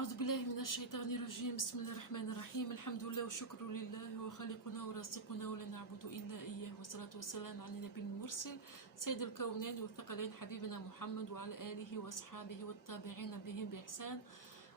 أعوذ بالله من الشيطان الرجيم بسم الله الرحمن الرحيم الحمد لله والشكر لله وخالقنا ورازقنا ولا نعبد إلا إياه والصلاة والسلام على النبي المرسل سيد الكونين والثقلين حبيبنا محمد وعلى آله وأصحابه والتابعين بهم بإحسان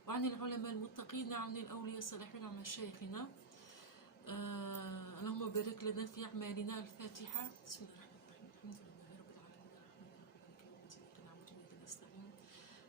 وعن العلماء المتقين وعن الأولياء الصالحين وعن مشايخنا اللهم بارك لنا في أعمالنا. الفاتحة. بسم الله الرحمن الرحيم الحمد لله رب العالمين الرحمن الرحيم مالك يوم الدين إياك نعبد وإياك نستعين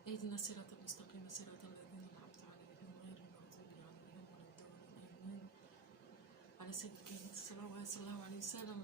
اهدنا الصراط المستقيم صراط الذين أنعمت عليهم غير المغضوب عليهم ولا الضالين آمين. على سيد الكريم صلى الله عليه وسلم.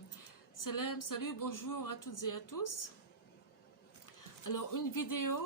Salam, salut, bonjour à toutes et à tous. Alors une vidéo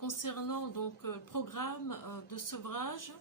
concernant donc le programme de sevrage,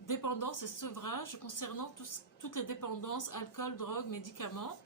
dépendance et sevrage concernant toutes les dépendances, alcool, drogue, médicaments.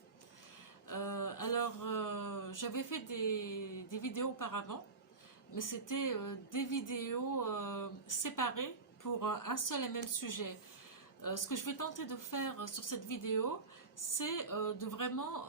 J'avais fait des vidéos auparavant, mais c'était des vidéos séparées pour un seul et même sujet. Ce que je vais tenter de faire sur cette vidéo, c'est de vraiment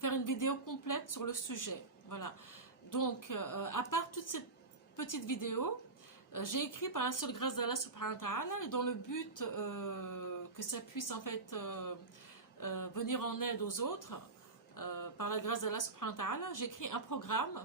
faire une vidéo complète sur le sujet. Voilà. Donc, à part toute cette petite vidéo, j'ai écrit par la seule grâce d'Allah subhanahu wa ta'ala et dans le but que ça puisse en fait venir en aide aux autres, par la grâce d'Allah subhanahu wa ta'ala, j'ai écrit un programme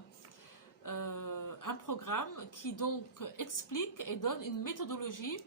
qui donc explique et donne une méthodologie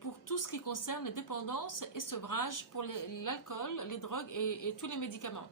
pour tout ce qui concerne les dépendances et sevrage pour l'alcool, les drogues et tous les médicaments.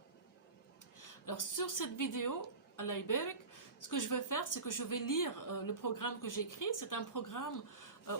Alors sur cette vidéo, Allah Ibarak, ce que je vais faire, c'est que je vais lire le programme que j'ai écrit. C'est un programme,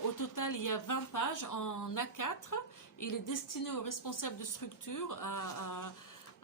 au total, il y a 20 pages en A4. Il est destiné aux responsables de structure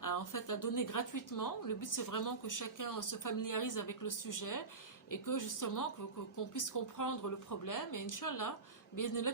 en fait, à donner gratuitement. Le but, c'est vraiment que chacun se familiarise avec le sujet et que justement, qu'on puisse comprendre le problème et Inch'Allah,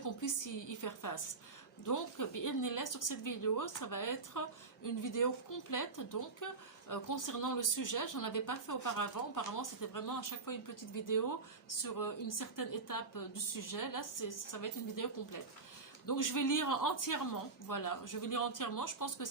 qu'on puisse y faire face. Donc, sur cette vidéo, ça va être une vidéo complète donc concernant le sujet. J'en avais pas fait auparavant. Auparavant, c'était vraiment à chaque fois une petite vidéo sur une certaine étape du sujet. Là, ça va être une vidéo complète. Donc, je vais lire entièrement. Voilà, je vais lire entièrement. Je pense que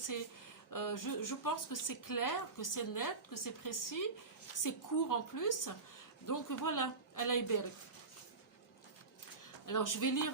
je pense que c'est clair, que c'est net, que c'est précis, c'est court en plus. Donc voilà, Allah Ibarak. Alors je vais lire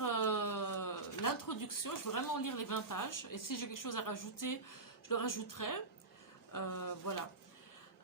l'introduction, je vais vraiment lire les 20 pages. Et si j'ai quelque chose à rajouter, je le rajouterai. Voilà.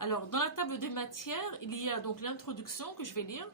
Alors dans la table des matières, il y a donc l'introduction que je vais lire.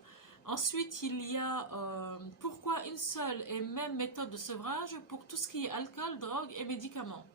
Ensuite, il y a pourquoi une seule et même méthode de sevrage pour tout ce qui est alcool, drogue et médicaments.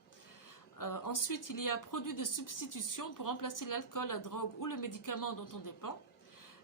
Ensuite, il y a produits de substitution pour remplacer l'alcool, la drogue ou le médicament dont on dépend.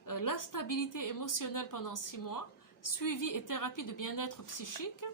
L'instabilité émotionnelle pendant 6 mois, suivi et thérapie de bien-être psychique.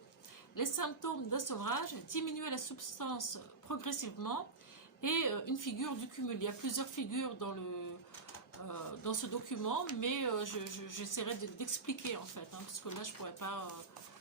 Les symptômes de sevrage, diminuer la substance progressivement et une figure du cumul. Il y a plusieurs figures dans ce document, mais j'essaierai d'expliquer en fait, parce que là je ne pourrais pas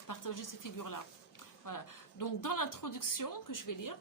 partager ces figures-là. Voilà. Donc dans l'introduction que je vais lire,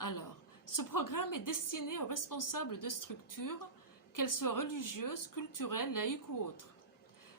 alors, ce programme est destiné aux responsables de structures, qu'elles soient religieuses, culturelles, laïques ou autres.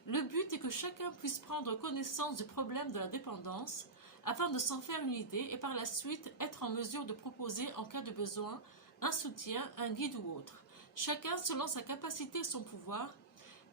Le but est que chacun puisse prendre connaissance du problème de la dépendance afin de s'en faire une idée et par la suite être en mesure de proposer en cas de besoin un soutien, un guide ou autre. Chacun, selon sa capacité et son pouvoir,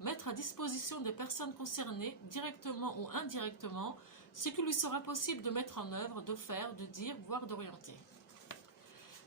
mettre à disposition des personnes concernées, directement ou indirectement, ce qu'il lui sera possible de mettre en œuvre, de faire, de dire, voire d'orienter.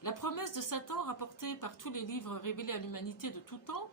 La promesse de Satan, rapportée par tous les livres révélés à l'humanité de tout temps,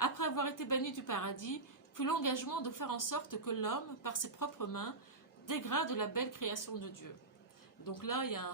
après avoir été banni du paradis, fut l'engagement de faire en sorte que l'homme, par ses propres mains, dégrade la belle création de Dieu. Donc là, il y a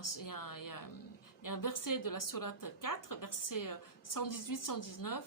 un verset de la sourate 4, verset 118-119,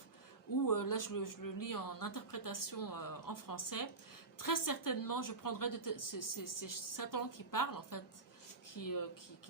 où là je le lis en interprétation en français. Très certainement, je prendrai c'est Satan qui parle en fait, qui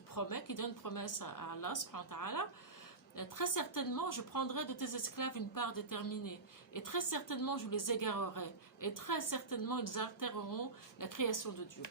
promet, qui donne une promesse à Allah subhanahu wa ta'ala. Très certainement, je prendrai de tes esclaves une part déterminée, et très certainement, je les égarerai, et très certainement, ils altéreront la création de Dieu.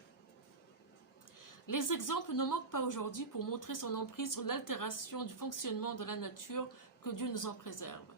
Les exemples ne manquent pas aujourd'hui pour montrer son emprise sur l'altération du fonctionnement de la nature, que Dieu nous en préserve.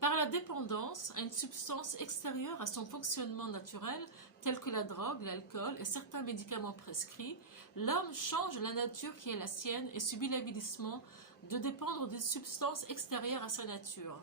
Par la dépendance à une substance extérieure à son fonctionnement naturel, telle que la drogue, l'alcool et certains médicaments prescrits, l'homme change la nature qui est la sienne et subit l'avilissement de dépendre des substances extérieures à sa nature.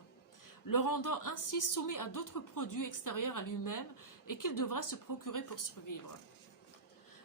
le rendant ainsi soumis à d'autres produits extérieurs à lui-même et qu'il devra se procurer pour survivre.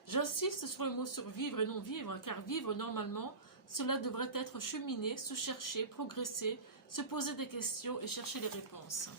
J'insiste sur le mot survivre et non vivre, car vivre normalement, cela devrait être cheminer, se chercher, progresser, se poser des questions et chercher les réponses.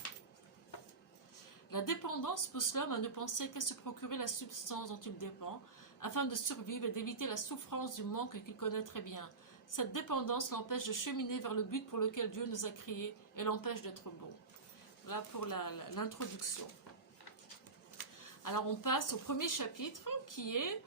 La dépendance pousse l'homme à ne penser qu'à se procurer la substance dont il dépend, afin de survivre et d'éviter la souffrance du manque qu'il connaît très bien. Cette dépendance l'empêche de cheminer vers le but pour lequel Dieu nous a créés et l'empêche d'être bon. Là pour l'introduction. Alors on passe au premier chapitre qui est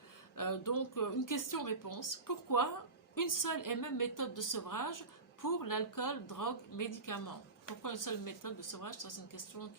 donc une question-réponse. Pourquoi une seule et même méthode de sevrage pour l'alcool, drogue, médicaments? Pourquoi une seule méthode de sevrage? Ça c'est une question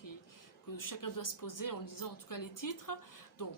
que chacun doit se poser en lisant en tout cas les titres. Donc,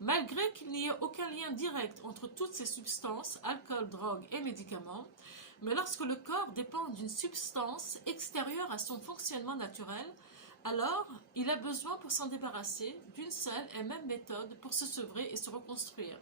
malgré qu'il n'y ait aucun lien direct entre toutes ces substances, alcool, drogue et médicaments, mais lorsque le corps dépend d'une substance extérieure à son fonctionnement naturel, alors il a besoin pour s'en débarrasser d'une seule et même méthode pour se sevrer et se reconstruire.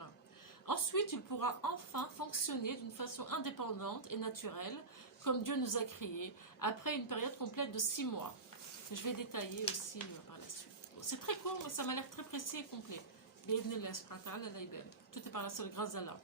Ensuite, il pourra enfin fonctionner d'une façon indépendante et naturelle, comme Dieu nous a créés, après une période complète de 6 mois. Je vais détailler aussi par la suite. C'est très court, mais ça m'a l'air très précis et complet. Tout est par la seule grâce d'Allah.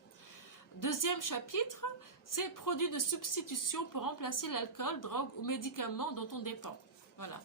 Deuxième chapitre, c'est produits de substitution pour remplacer l'alcool, drogue ou médicaments dont on dépend. Voilà.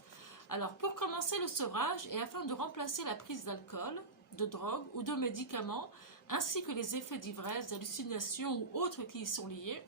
Alors, pour commencer le sevrage et afin de remplacer la prise d'alcool, de drogue ou de médicaments, ainsi que les effets d'ivresse, d'hallucination ou autres qui y sont liés,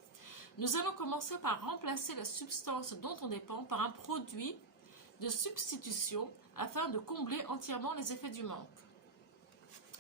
nous allons commencer par remplacer la substance dont on dépend par un produit de substitution afin de combler entièrement les effets du manque.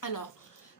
Alors,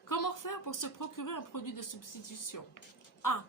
comment faire pour se procurer un produit de substitution? A.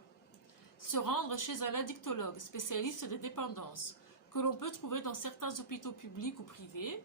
Se rendre chez un addictologue, spécialiste des dépendances, que l'on peut trouver dans certains hôpitaux publics ou privés,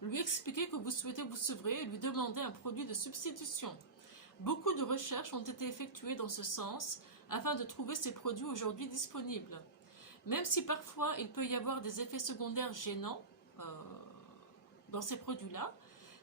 lui expliquer que vous souhaitez vous sevrer et lui demander un produit de substitution. Beaucoup de recherches ont été effectuées dans ce sens afin de trouver ces produits aujourd'hui disponibles. Même si parfois il peut y avoir des effets secondaires gênants dans ces produits-là,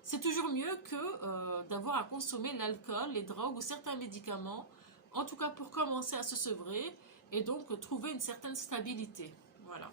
c'est toujours mieux que d'avoir à consommer l'alcool, les drogues ou certains médicaments, en tout cas pour commencer à se sevrer et donc trouver une certaine stabilité. Voilà.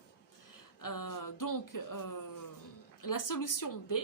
La solution B,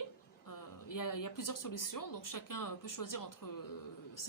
il y a plusieurs solutions, donc chacun peut choisir entre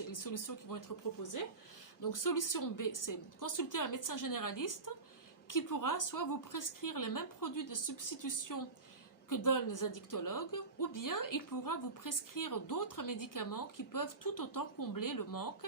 les solutions qui vont être proposées. Donc solution B, c'est consulter un médecin généraliste qui pourra soit vous prescrire les mêmes produits de substitution que donnent les addictologues, ou bien il pourra vous prescrire d'autres médicaments qui peuvent tout autant combler le manque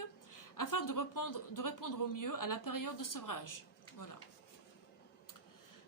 afin de répondre au mieux à la période de sevrage. Voilà.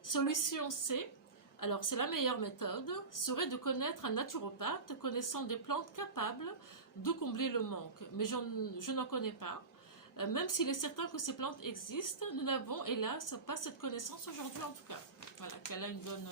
Solution C, alors c'est la meilleure méthode, serait de connaître un naturopathe connaissant des plantes capables de combler le manque. Mais je n'en connais pas. Même s'il est certain que ces plantes existent, nous n'avons hélas pas cette connaissance aujourd'hui en tout cas. Voilà, qu'Allah nous donne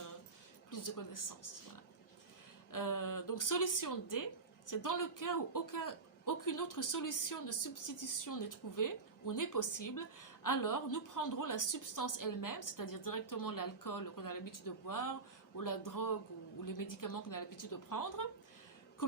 plus de connaissances. Voilà. Donc solution D, c'est dans le cas où aucune autre solution de substitution n'est trouvée ou n'est possible, alors nous prendrons la substance elle-même, c'est-à-dire directement l'alcool qu'on a l'habitude de boire, ou la drogue ou les médicaments qu'on a l'habitude de prendre, que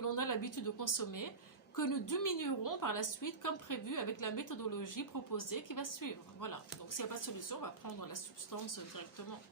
l'on a l'habitude de consommer, que nous diminuerons par la suite comme prévu avec la méthodologie proposée qui va suivre. Voilà, donc s'il n'y a pas de solution, on va prendre la substance directement.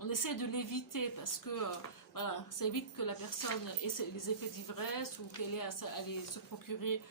On essaie de l'éviter parce que voilà, ça évite que la personne ait les effets d'ivresse ou qu'elle ait à aller se procurer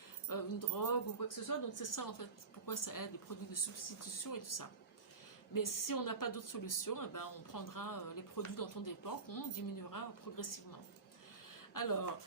une drogue ou quoi que ce soit. Donc c'est ça en fait, pourquoi ça aide les produits de substitution et tout ça. Mais si on n'a pas d'autre solution, eh ben, on prendra les produits dont on dépend, qu'on diminuera progressivement. Alors,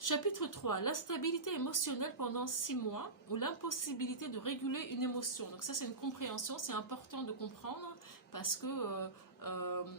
chapitre 3, l'instabilité émotionnelle pendant 6 mois ou l'impossibilité de réguler une émotion. Donc ça c'est une compréhension, c'est important de comprendre parce que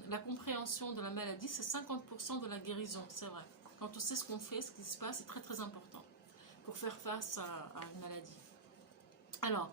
la compréhension de la maladie c'est 50% de la guérison, c'est vrai. Quand on sait ce qu'on fait, ce qui se passe, c'est très très important pour faire face à une maladie. Alors,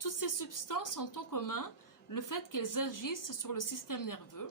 toutes ces substances ont en commun le fait qu'elles agissent sur le système nerveux.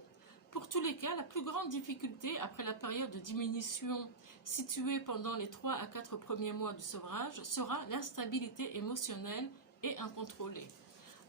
Pour tous les cas, la plus grande difficulté après la période de diminution située pendant les 3 à 4 premiers mois du sevrage sera l'instabilité émotionnelle et incontrôlée.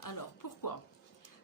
Alors, pourquoi?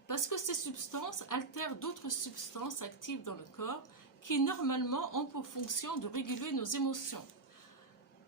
Parce que ces substances altèrent d'autres substances actives dans le corps qui normalement ont pour fonction de réguler nos émotions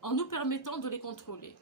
en nous permettant de les contrôler.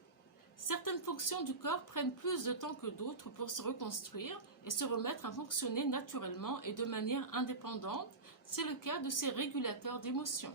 Certaines fonctions du corps prennent plus de temps que d'autres pour se reconstruire et se remettre à fonctionner naturellement et de manière indépendante. C'est le cas de ces régulateurs d'émotions.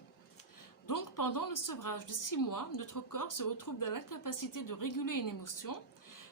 Donc, pendant le sevrage de 6 mois, notre corps se retrouve dans l'incapacité de réguler une émotion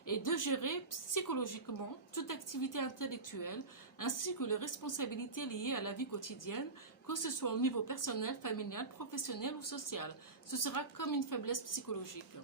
et de gérer psychologiquement toute activité intellectuelle ainsi que les responsabilités liées à la vie quotidienne, que ce soit au niveau personnel, familial, professionnel ou social. Ce sera comme une faiblesse psychologique.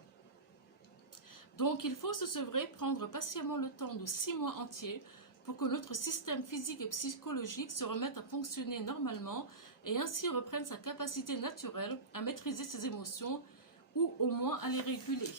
Donc, il faut se sevrer, prendre patiemment le temps de 6 mois entiers pour que notre système physique et psychologique se remette à fonctionner normalement et ainsi reprenne sa capacité naturelle à maîtriser ses émotions ou au moins à les réguler.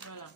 Voilà.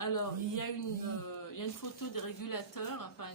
Alors, il y a une photo des régulateurs, enfin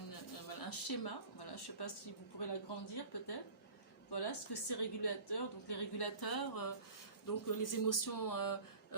un schéma. Voilà, je ne sais pas si vous pourrez l'agrandir peut-être. Voilà ce que c'est régulateurs. Donc les régulateurs, les émotions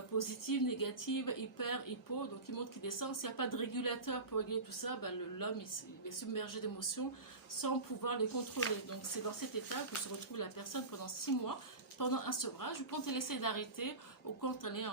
positives, négatives, hyper, hypo, donc ils montrent qu'ils descendent. S'il n'y a pas de régulateur pour réguler tout ça, l'homme il est submergé d'émotions sans pouvoir les contrôler. Donc c'est dans cet état que se retrouve la personne pendant 6 mois, pendant un sevrage, ou quand elle essaie d'arrêter, ou quand elle est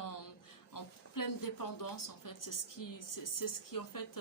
en pleine dépendance en fait. C'est ce qui en fait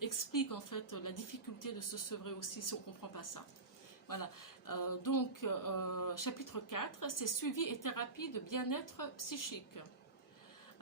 explique en fait la difficulté de se sevrer aussi si on ne comprend pas ça. Voilà, chapitre 4, c'est suivi et thérapie de bien-être psychique.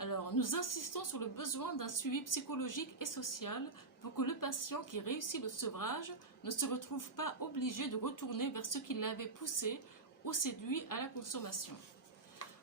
Alors, nous insistons sur le besoin d'un suivi psychologique et social pour que le patient qui réussit le sevrage ne se retrouve pas obligé de retourner vers ce qui l'avait poussé ou séduit à la consommation.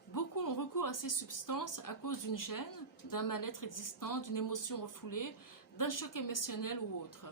Beaucoup ont recours à ces substances à cause d'une gêne, d'un mal-être existant, d'une émotion refoulée, d'un choc émotionnel ou autre.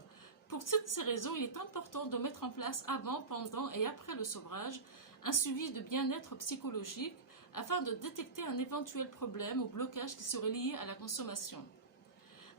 Pour toutes ces raisons, il est important de mettre en place avant, pendant et après le sevrage un suivi de bien-être psychologique afin de détecter un éventuel problème ou blocage qui serait lié à la consommation.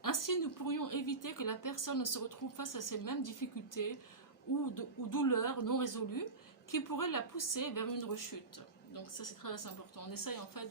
Ainsi, nous pourrions éviter que la personne ne se retrouve face à ces mêmes difficultés ou douleurs non résolues qui pourraient la pousser vers une rechute. Donc ça, c'est très important. On essaye en fait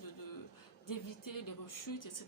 d'éviter les rechutes, etc.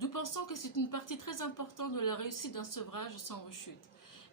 Nous pensons que c'est une partie très importante de la réussite d'un sevrage sans rechute.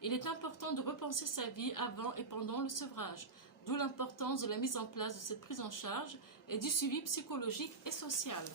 Il est important de repenser sa vie avant et pendant le sevrage, d'où l'importance de la mise en place de cette prise en charge et du suivi psychologique et social.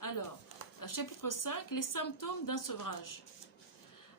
Alors, chapitre 5, les symptômes d'un sevrage.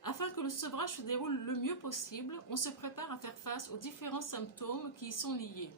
Afin que le sevrage se déroule le mieux possible, on se prépare à faire face aux différents symptômes qui y sont liés.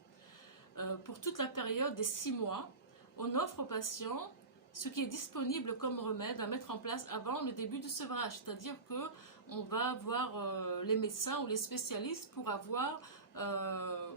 Pour toute la période des 6 mois, on offre aux patients ce qui est disponible comme remède à mettre en place avant le début du sevrage. C'est-à-dire qu'on va voir les médecins ou les spécialistes pour avoir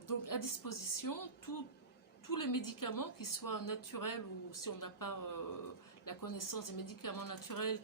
donc à disposition tous les médicaments, qui soient naturels ou si on n'a pas la connaissance des médicaments naturels,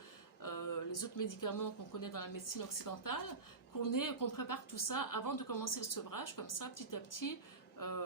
les autres médicaments qu'on connaît dans la médecine occidentale, qu'on prépare tout ça avant de commencer le sevrage. Comme ça, petit à petit,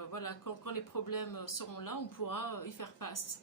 voilà, quand les problèmes seront là, on pourra y faire face.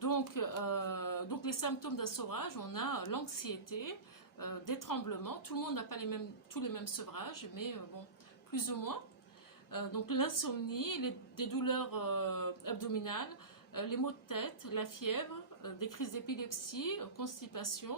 Donc les symptômes d'un sevrage, on a l'anxiété, des tremblements. Tout le monde n'a pas tous les mêmes sevrages, mais bon, plus ou moins. Donc l'insomnie, des douleurs abdominales, les maux de tête, la fièvre, des crises d'épilepsie, constipation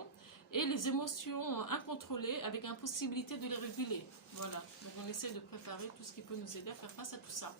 et les émotions incontrôlées avec impossibilité de les réguler. Voilà, donc on essaie de préparer tout ce qui peut nous aider à faire face à tout ça.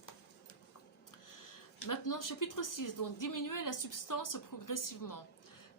Maintenant, chapitre 6, donc diminuer la substance progressivement.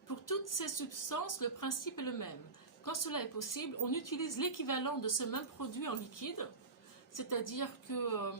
Pour toutes ces substances, le principe est le même. Quand cela est possible, on utilise l'équivalent de ce même produit en liquide, c'est-à-dire que,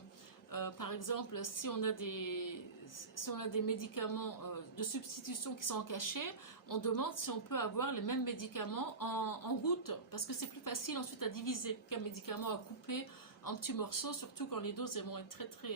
par exemple, si on a des médicaments de substitution qui sont en cachet, on demande si on peut avoir les mêmes médicaments en gouttes, parce que c'est plus facile ensuite à diviser qu'un médicament à couper en petits morceaux, surtout quand les doses vont être très très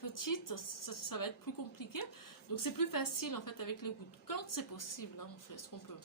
petites, ça va être plus compliqué. Donc c'est plus facile en fait avec les gouttes. Quand c'est possible, hein, on fait ce qu'on peut.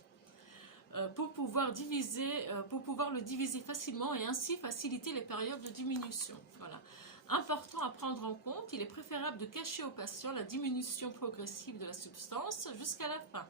Pour pouvoir le diviser facilement et ainsi faciliter les périodes de diminution. Voilà. Important à prendre en compte, il est préférable de cacher au patient la diminution progressive de la substance jusqu'à la fin,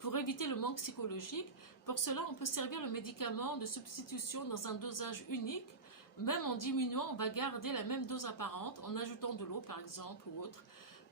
pour éviter le manque psychologique. Pour cela, on peut servir le médicament de substitution dans un dosage unique. Même en diminuant, on va garder la même dose apparente, en ajoutant de l'eau par exemple ou autre.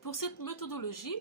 Pour cette méthodologie,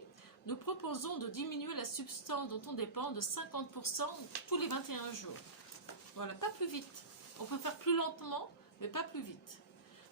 nous proposons de diminuer la substance dont on dépend de 50% tous les 21 jours. Voilà, pas plus vite. On peut faire plus lentement, mais pas plus vite.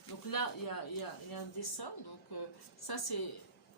Donc là, il y a un dessin. Donc ça, c'est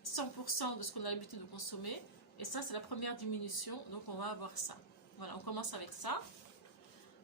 100% de ce qu'on a l'habitude de consommer. Et ça, c'est la première diminution. Donc, on va avoir ça. Voilà, on commence avec ça.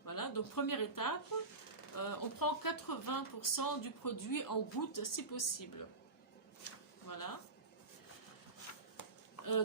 Voilà, donc première étape, on prend 80% du produit en gouttes si possible. Voilà.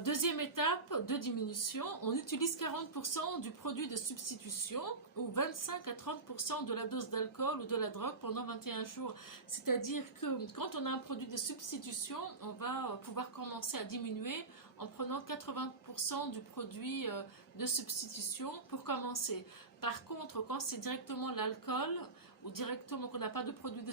Deuxième étape de diminution, on utilise 40% du produit de substitution ou 25 à 30% de la dose d'alcool ou de la drogue pendant 21 jours. C'est-à-dire que quand on a un produit de substitution, on va pouvoir commencer à diminuer en prenant 80% du produit de substitution pour commencer. Par contre, quand c'est directement l'alcool ou directement qu'on n'a pas de produit de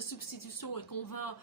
substitution et qu'on va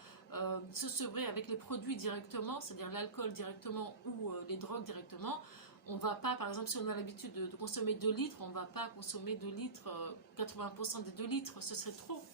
se sevrer avec les produits directement, c'est-à-dire l'alcool directement ou les drogues directement, on ne va pas, par exemple, si on a l'habitude de consommer 2 litres, on ne va pas consommer 2 litres, 80% des 2 litres, ce serait trop.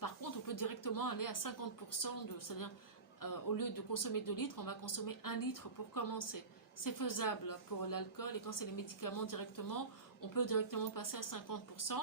Par contre, on peut directement aller à 50%, c'est-à-dire au lieu de consommer 2 litres, on va consommer 1 litre pour commencer. C'est faisable pour l'alcool et quand c'est les médicaments directement, on peut directement passer à 50%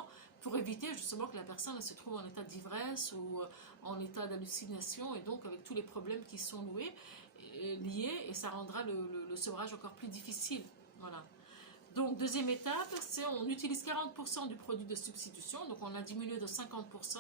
pour éviter justement que la personne se trouve en état d'ivresse ou en état d'hallucination et donc avec tous les problèmes qui sont liés et ça rendra le sevrage encore plus difficile. Voilà. Donc deuxième étape, c'est on utilise 40% du produit de substitution, donc on a diminué de 50%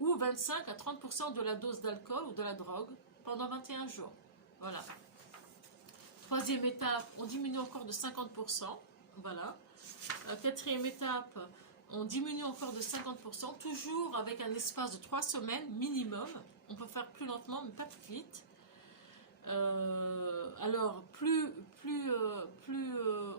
ou 25 à 30% de la dose d'alcool ou de la drogue pendant 21 jours. Voilà. Troisième étape, on diminue encore de 50%. Voilà. Quatrième étape, on diminue encore de 50%, toujours avec un espace de 3 semaines minimum. On peut faire plus lentement, mais pas plus vite. Alors, plus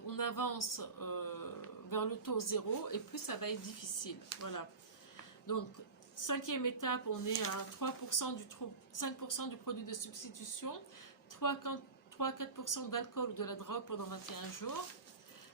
on avance vers le taux zéro, et plus ça va être difficile. Voilà. Donc, cinquième étape, on est à 5% du produit de substitution, 3-4% d'alcool ou de la drogue pendant 21 jours.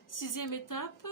Sixième étape,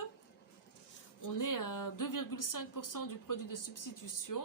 on est à 2,5% du produit de substitution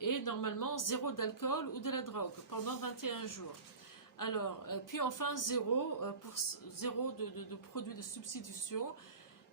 et normalement 0 d'alcool ou de la drogue pendant 21 jours. Alors, puis enfin 0 de produits de substitution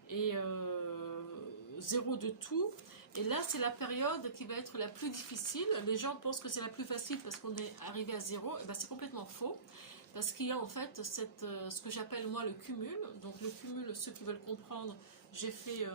et 0 de tout. Et là, c'est la période qui va être la plus difficile. Les gens pensent que c'est la plus facile parce qu'on est arrivé à 0. Et ben, c'est complètement faux. Parce qu'il y a en fait ce que j'appelle moi le cumul. Donc le cumul, ceux qui veulent comprendre, j'ai fait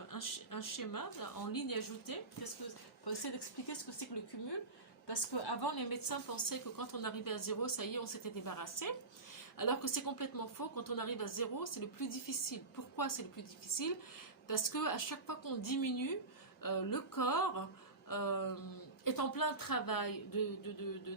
un schéma là, en ligne ajoutée. Pour essayer d'expliquer ce que c'est que le cumul. Parce qu'avant, les médecins pensaient que quand on arrivait à 0, ça y est, on s'était débarrassé. Alors que c'est complètement faux. Quand on arrive à 0, c'est le plus difficile. Pourquoi c'est le plus difficile? Parce qu'à chaque fois qu'on diminue, le corps est en plein travail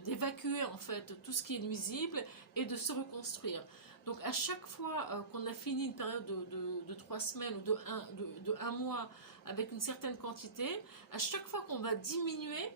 d'évacuer en fait tout ce qui est nuisible et de se reconstruire. Donc à chaque fois qu'on a fini une période de 3 semaines ou de 1 mois avec une certaine quantité, à chaque fois qu'on va diminuer,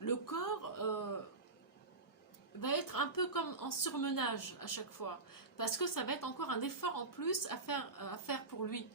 le corps va être un peu comme en surmenage à chaque fois. Parce que ça va être encore un effort en plus à faire pour lui.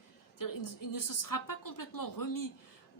Il ne se sera pas complètement remis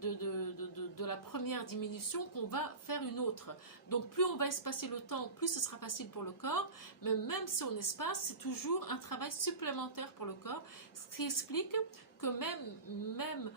de la première diminution qu'on va faire une autre. Donc plus on va espacer le temps, plus ce sera facile pour le corps, mais même si on espace, c'est toujours un travail supplémentaire pour le corps, ce qui explique que même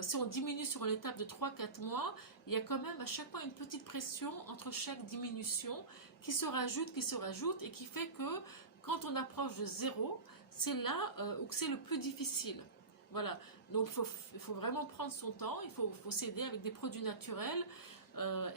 si on diminue sur une étape de 3-4 mois, il y a quand même à chaque fois une petite pression entre chaque diminution qui se rajoute et qui fait que quand on approche de 0, c'est là où c'est le plus difficile. Voilà, donc il faut vraiment prendre son temps, il faut s'aider avec des produits naturels,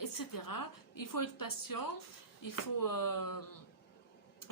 etc. Il faut être patient, et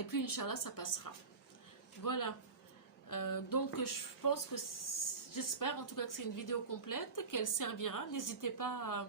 puis Inch'Allah, ça passera. Voilà, donc je pense que, j'espère en tout cas que c'est une vidéo complète, qu'elle servira. N'hésitez pas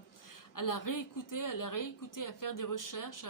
à la réécouter, à faire des recherches.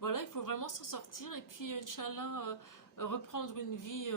Voilà, il faut vraiment s'en sortir et puis Inch'Allah, reprendre une vie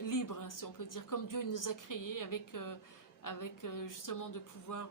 libre, si on peut dire, comme Dieu nous a créés, avec justement de pouvoir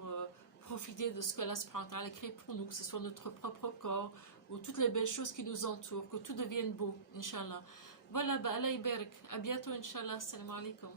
profiter de ce que Allah subhanahu wa ta'ala a créé pour nous, que ce soit notre propre corps ou toutes les belles choses qui nous entourent, que tout devienne beau, Inch'Allah. Voilà, Allah ibarak. À bientôt, Inch'Allah. Assalamu alaikum.